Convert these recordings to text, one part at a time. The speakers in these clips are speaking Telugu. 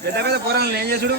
పెద్ద పెద్ద పోరాలను ఏం చేసుడు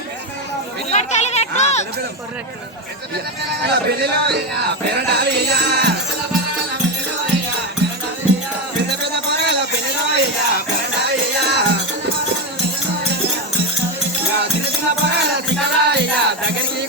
దగ్గరికి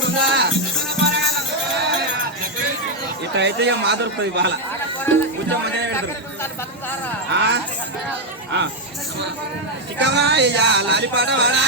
ఇట్లా అయితే ఇక మా దొరుకుతుంది బాల కొంచెం మంచిగా పెడతారు చిక్కమా ఇక లాలిపాట వాడా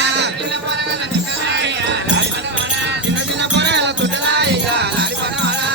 చిన్న చిన్న పొరల తుట్టలా ఇక లాలిపాట వాడా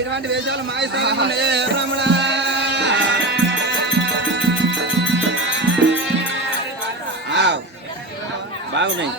ఇటువంటి వేషాలు మాయిస్తాము బ్రాహ్మణ బాగున్నాయి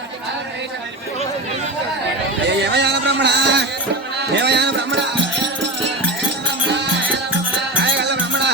ఏమయ్యాన బ్రాహ్మణ ఏమయ్యాన బ్రాహ్మణ రాయగల బ్రాహ్మణ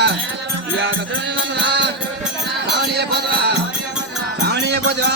సావనీయ పోతువా సావనీయ పోతువా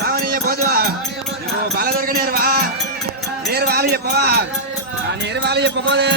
సావనీయ పోతువా నువ్వు బాల దొరక నేరువా నేరు వాళ్ళు చెప్పవా నేరు వాళ్ళు చెప్పబోదే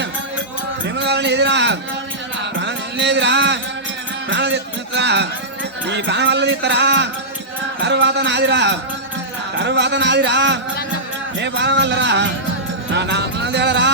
మేము వాళ్ళని ఎదురా ప్రాణం లేదురా ప్రాణం తెస్తారా నీ ప్రాణం వల్ల తీస్తారా తరువాత నాదిరా నే ప్రాణం వల్లరా నా ప్రాణం తేడరా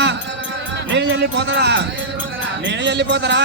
నేను వెళ్ళిపోతారా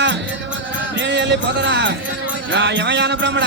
యమయాన బ్రహ్మణ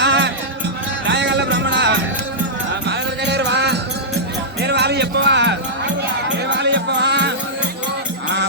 రాయగల బ్రహ్మణ నేరువా నేరు వాళ్ళు చెప్పవా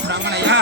బ్రాహ్మణయ్యా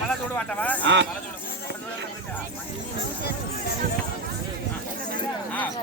మళ్ళా చూడు అంటావా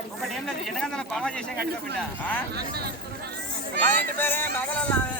ఒకటి ఏం లేదు ఎనగందల బాగా చేసే కట్టుకో బిడ్డ మా ఇంటి పేరే మగలన్నావే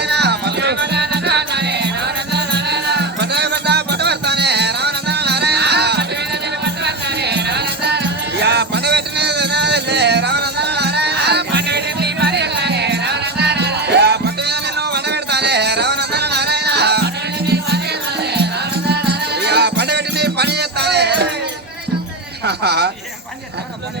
ఏం పని చేస్తావు పని?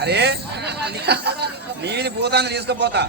అరే నీది భూతాన్ని తీసుకుపోతా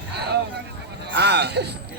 ఆ,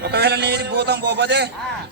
ఒకవేళ నీది భూతం పోతే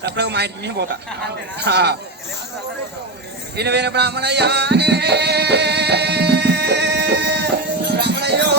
తప్పగా మా ఇంటికి నేను పోతా ఆ. విను విను బ్రాహ్మణయ్యా బ్రాహ్మణయ్యో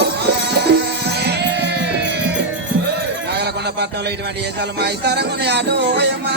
నాగలకొండ పట్టణంలో ఇటువంటి దేశాలు మా ఇస్తారంగా ఉన్నాయి అటు ఓయమ్మా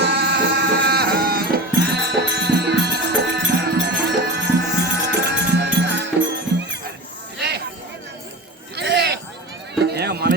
మన